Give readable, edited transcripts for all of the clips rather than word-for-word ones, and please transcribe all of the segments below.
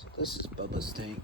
So this is Bubba's tank.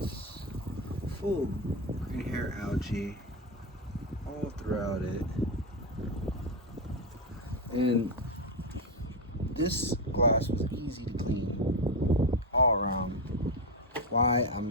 It's full of green hair algae all throughout it. And this glass was easy to clean all around. Why? I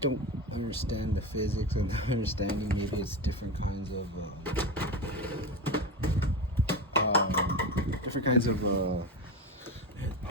don't understand the physics and the understanding. Maybe it's different kinds of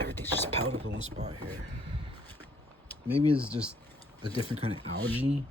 everything's just powdered in one spot here. Maybe it's just a different kind of algae.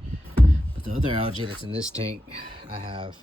But the other algae that's in this tank, I have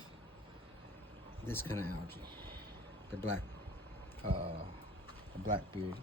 this kind of algae, the blackbeard,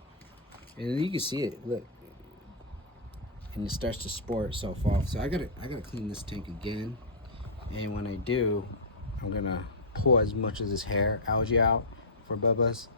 and you can see it. Look, and it starts to spore itself off. So I gotta clean this tank again, and when I do, I'm gonna pull as much of this hair algae out for Bubba's.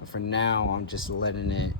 But for now, I'm just letting it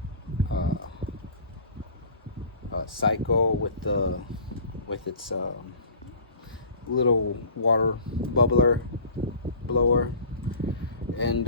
cycle with its little water bubbler blower, and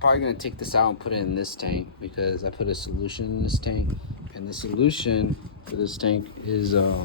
probably gonna take this out and put it in this tank because I put a solution in this tank, and the solution for this tank is let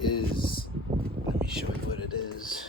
me show you what it is.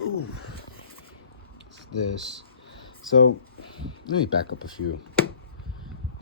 Ooh, it's this. So let me back up a few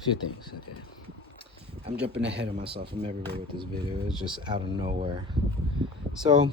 things. Okay, I'm jumping ahead of myself. I'm everywhere with this video. It's just out of nowhere. So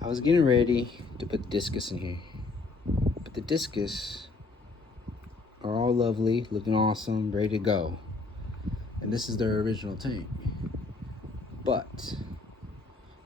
I was getting ready to put discus in here, but the discus are all lovely, looking awesome, ready to go. And this is their original tank. But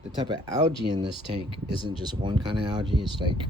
the type of algae in this tank isn't just one kind of algae. It's like,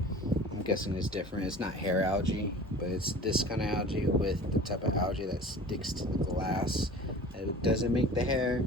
I'm guessing it's different. It's not hair algae, but it's this kind of algae with the type of algae that sticks to the glass. It doesn't make the hair,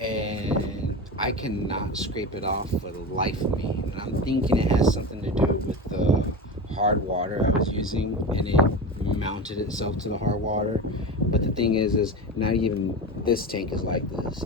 and I cannot scrape it off for the life of me. And I'm thinking it has something to do with the hard water I was using, and it mounted itself to the hard water. But the thing is not even this tank is like this.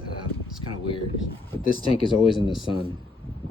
It's kind of weird. But this tank is always in the sun,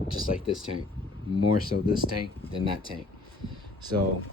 just like this tank. More so this tank than that tank. So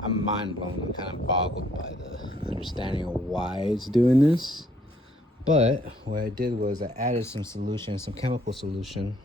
I'm mind blown. I'm kind of boggled by the understanding of why it's doing this. But what I did was I added some solution, some chemical solution.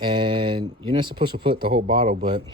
And you're not supposed to put the whole bottle, but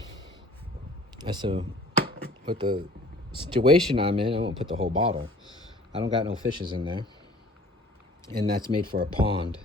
with the situation I'm in, I won't put the whole bottle. I don't got no fishes in there. And that's made for a pond.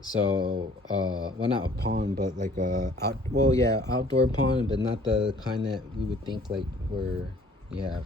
So, well, not a pond, but like outdoor pond, but not the kind that you would think like where you have,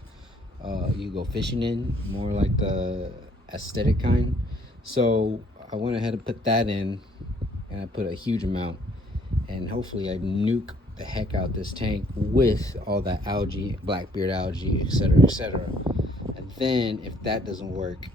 you go fishing in, more like the aesthetic kind. So I went ahead and put that in, and I put a huge amount, and hopefully I nuke the heck out this tank with all that algae, blackbeard algae, etc., etc. And then if that doesn't work,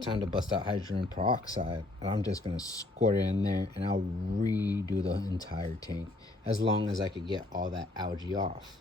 time to bust out hydrogen peroxide, and I'm just gonna squirt it in there, and I'll redo the entire tank as long as I could get all that algae off.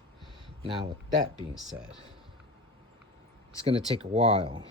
Now, with that being said, it's gonna take a while.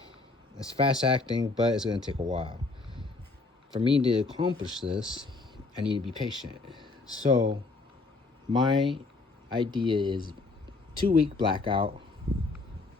It's fast acting, but it's gonna take a while. For me to accomplish this, I need to be patient. So my idea is 2-week blackout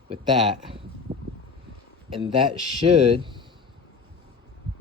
with that, and that should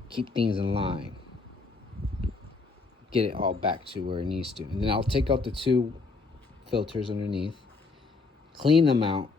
keep things in line, get it all back to where it needs to. And then I'll take out the 2 filters underneath, clean them out,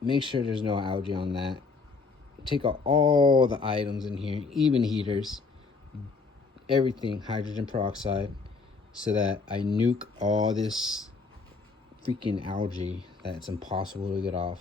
make sure there's no algae on that, take out all the items in here, even heaters, everything hydrogen peroxide, so that I nuke all this freaking algae that's impossible to get off.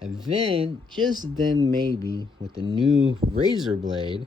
And then, just then maybe, with the new razor blade,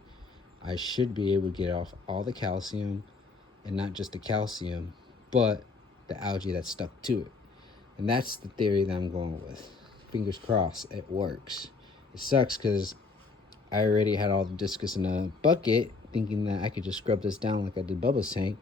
I should be able to get off all the calcium, and not just the calcium, but the algae that's stuck to it. And that's the theory that I'm going with. Fingers crossed, it works. It sucks because I already had all the discus in a bucket, thinking that I could just scrub this down like I did Bubba's tank,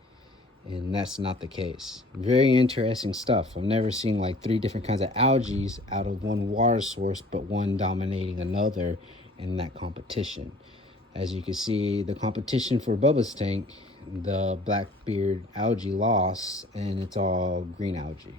and that's not the case. Very interesting stuff. I've never seen like 3 different kinds of algae out of one water source, but one dominating another in that competition. As you can see, the competition for Bubba's tank, the blackbeard algae lost, and it's all green algae.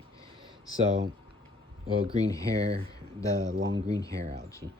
So, well, green hair, the long green hair algae.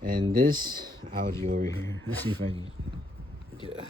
And this algae over here, let's see if I can get a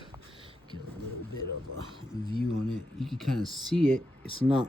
little bit of a view on it. You can kind of see it. It's not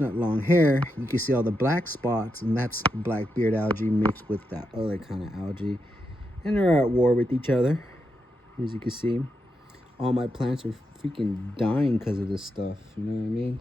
long hair. You can see all the black spots, and that's blackbeard algae mixed with that other kind of algae. And they're at war with each other, as you can see. All my plants are freaking dying because of this stuff. You know what I mean?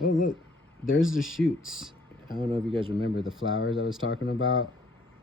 Oh, look. There's the shoots. I don't know if you guys remember the flowers I was talking about.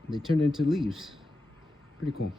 They turned into leaves. Pretty cool.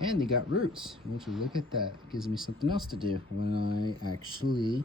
And they got roots. Won't you look at that? It gives me something else to do when I actually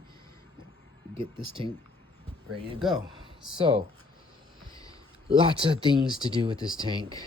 get this tank ready to go. So, lots of things to do with this tank.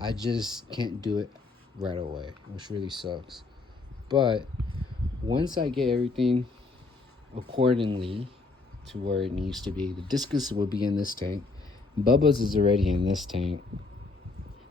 I just can't do it right away, which really sucks. But once I get everything accordingly to where it needs to be, the discus will be in this tank. Bubba's is already in this tank.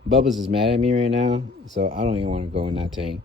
Bubba's is mad at me right now, so I don't even want to go in that tank.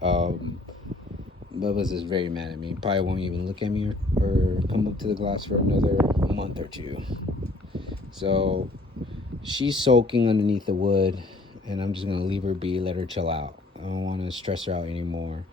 Bubba's is very mad at me. Probably won't even look at me or come up to the glass for another month or two. So she's soaking underneath the wood, and I'm just going to leave her be, let her chill out. I don't want to stress her out anymore.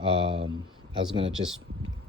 I was going to just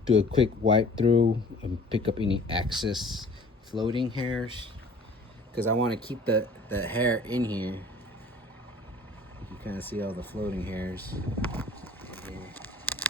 do a quick wipe through and pick up any excess floating hairs, because I want to keep the hair in here. You can kind of see all the floating hairs in here.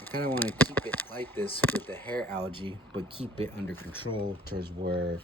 I kind of want to keep it like this with the hair algae, but keep it under control towards where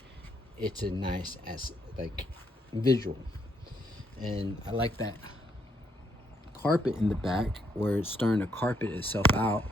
it's a nice visual. And I like that carpet in the back where it's starting to carpet itself out,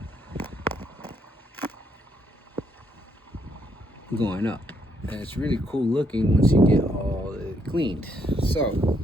going up. And it's really cool looking once you get all it cleaned. So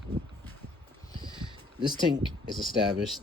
this tank is established.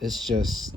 It's just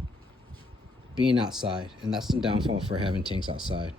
being outside, and that's the downfall for having tanks outside.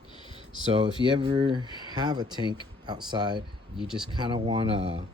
So if you ever have a tank outside, you just kind of want to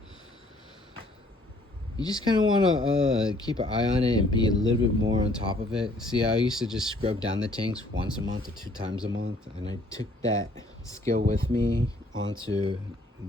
keep an eye on it and be a little bit more on top of it. See, I used to just scrub down the tanks once a month or 2 times a month, and I took that skill with me onto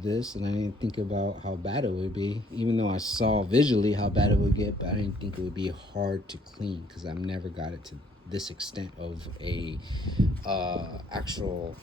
this, and I didn't think about how bad it would be, even though I saw visually how bad it would get, but I didn't think it would be hard to clean, because I've never got it to this extent of a actual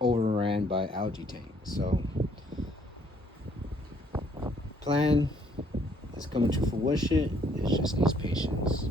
overran by algae tank. So plan is coming to fruition. It just needs patience.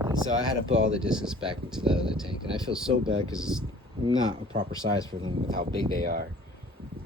And so I had to put all the discs back into the other tank, and I feel so bad because it's not a proper size for them with how big they are.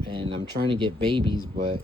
And I'm trying to get babies, but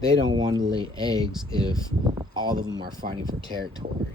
they don't want to lay eggs if all of them are fighting for territory.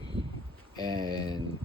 And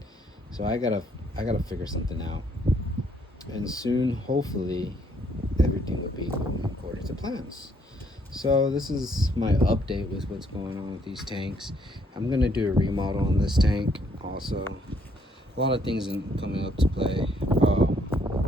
so I gotta figure something out. And soon, hopefully, everything will be going according to plans. So this is my update with what's going on with these tanks. I'm gonna do a remodel on this tank also. A lot of things coming up to play.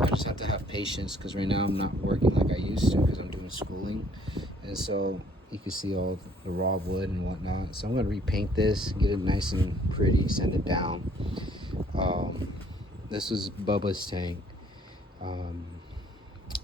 I just have to have patience, because right now I'm not working like I used to, because I'm doing schooling, and so you can see all the raw wood and whatnot. So I'm gonna repaint this, get it nice and pretty, sand it down. This was Bubba's tank.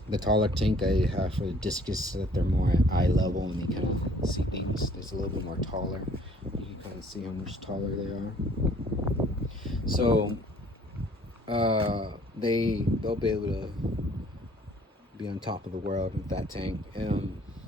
The taller tank I have for the discus, so that they're more at eye level and they kind of see things. It's a little bit more taller. You can kind of see how much taller they are. So they'll be able to be on top of the world with that tank.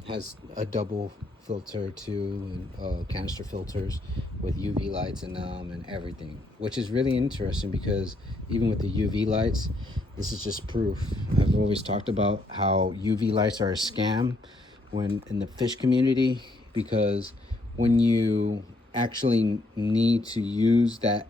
Has a double filter too, and canister filters with UV lights in them and everything, which is really interesting, because even with the UV lights, this is just proof. I've always talked about how UV lights are a scam when in the fish community, because when you actually need to use that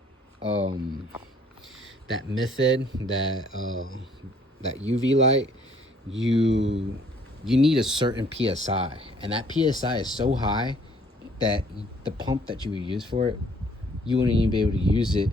method, that UV light, you need a certain PSI, and that PSI is so high that the pump that you would use for it, you wouldn't even be able to use it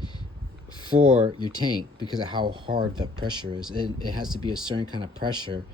for your tank, because of how hard the pressure is. It has to be a certain kind of pressure,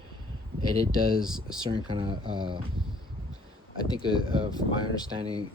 and it does a certain kind of I think, from my understanding,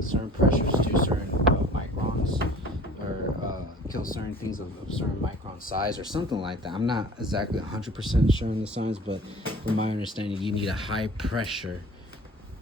certain pressures do certain microns, or kill certain things of certain micron size or something like that. I'm not exactly 100% sure on the science, but from my understanding, you need a high pressure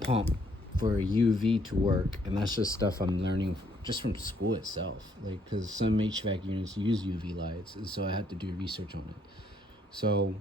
pump for UV to work, and that's just stuff I'm learning just from school itself. Like, because some HVAC units use UV lights, and so I had to do research on it. So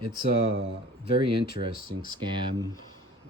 it's a very interesting scam.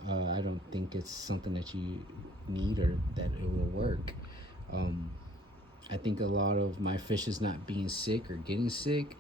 I don't think it's something that you need or that it will work. I think a lot of my fishes not being sick or getting sick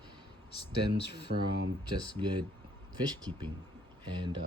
stems from just good fish keeping, and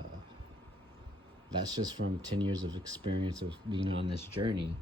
that's just from 10 years of experience of being on this journey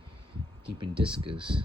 keeping discus.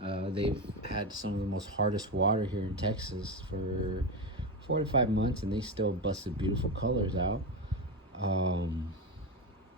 They've had some of the most hardest water here in Texas for 4 to 5 months, and they still busted beautiful colors out.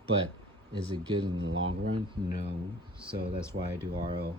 But is it good in the long run? No. So that's why I do RO.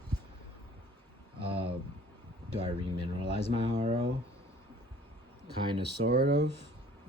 Do I remineralize my RO? Kind of, sort of.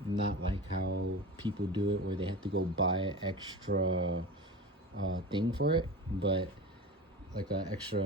Not like how people do it, where they have to go buy an extra thing for it, but like an extra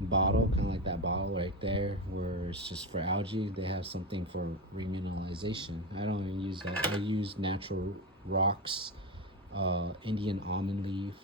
bottle, kind of like that bottle right there, where it's just for algae. They have something for remineralization. I don't even use that. I use natural rocks, Indian almond leaf,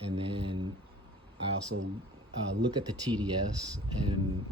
and then I also look at the TDS, and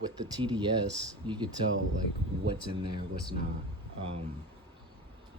with the TDS, you could tell like what's in there, what's not,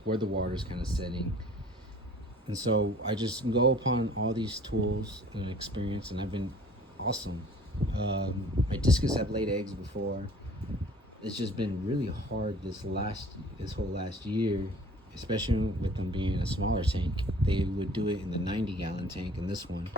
where the water's kind of setting. And so I just go upon all these tools and experience, and I've been awesome. My discus have laid eggs before. It's just been really hard this whole last year, especially with them being in a smaller tank. They would do it in the 90-gallon tank in this one,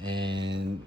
and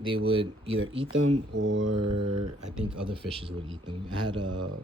they would either eat them, or I think other fishes would eat them. I had a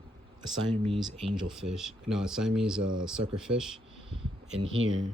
Siamese angelfish, no, a Siamese suckerfish in here,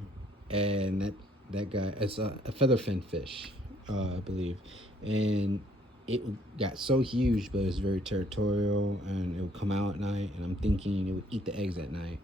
and that guy, it's a featherfin fish, I believe, and it got so huge, but it was very territorial, and it would come out at night, and I'm thinking it would eat the eggs at night.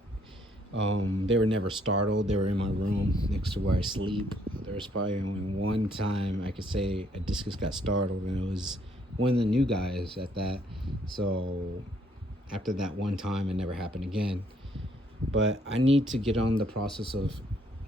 They were never startled. They were in my room next to where I sleep. There was probably only one time I could say a discus got startled, and it was one of the new guys at that. So after that one time, it never happened again. But I need to get on the process of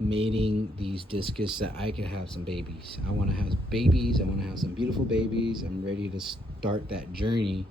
mating these discus so I can have some babies. I want to have babies. I want to have some beautiful babies. I'm ready to start that journey,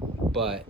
but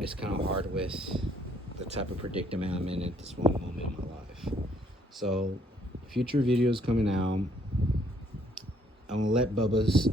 it's kind of hard with the type of predicament I'm in at this one moment in my life. So future videos coming out. I'm gonna let Bubba's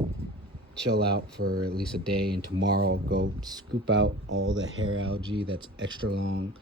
chill out for at least a day, and tomorrow I'll go scoop out all the hair algae that's extra long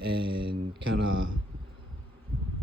and kind of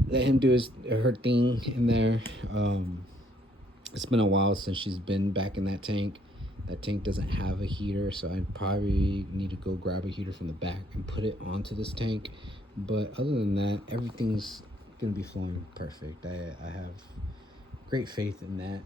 let him do her thing in there. It's been a while since she's been back in that tank. That tank doesn't have a heater, so I probably need to go grab a heater from the back and put it onto this tank. But other than that, everything's gonna be flowing perfect. I have great faith in that.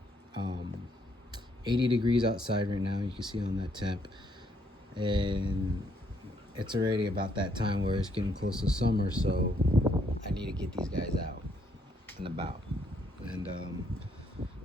80 degrees outside right now, you can see on that temp, and it's already about that time where it's getting close to summer, so I need to get these guys out and about, and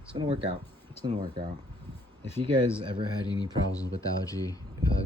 it's gonna work out. It's gonna work out. If you guys ever had any problems with algae,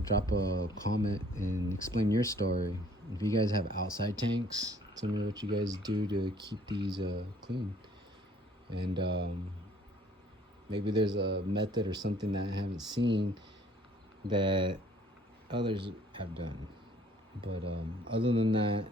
drop a comment and explain your story. If you guys have outside tanks, tell me what you guys do to keep these clean. And maybe there's a method or something that I haven't seen that others have done. But other than that,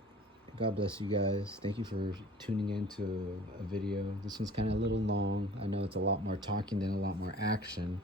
God bless you guys. Thank you for tuning in to a video. This one's kind of a little long. I know it's a lot more talking than a lot more action,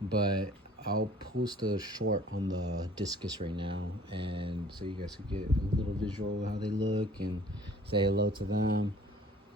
but I'll post a short on the discus right now, and so you guys can get a little visual of how they look and say hello to them.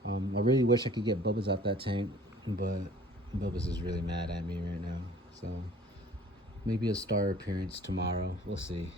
I really wish I could get Bubba's out that tank, but Bubba's is really mad at me right now. So maybe a star appearance tomorrow. We'll see.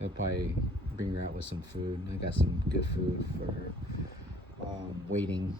I'll probably bring her out with some food. I got some good food for her. Waiting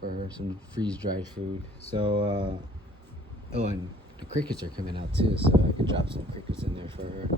for her, some freeze-dried food. So, oh, and the crickets are coming out too, so I could drop some crickets in there for her.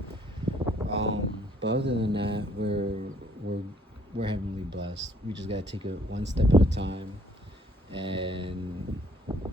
But other than that, we're heavenly blessed. We just gotta take it one step at a time, and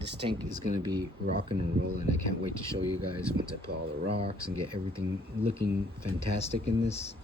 this tank is gonna be rocking and rolling. I can't wait to show you guys once I put all the rocks and get everything looking fantastic in this.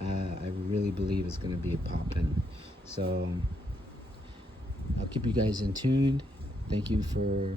I really believe it's gonna be a poppin'. So I'll keep you guys in tune. Thank you for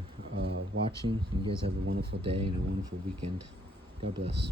watching. You guys have a wonderful day and a wonderful weekend. God bless.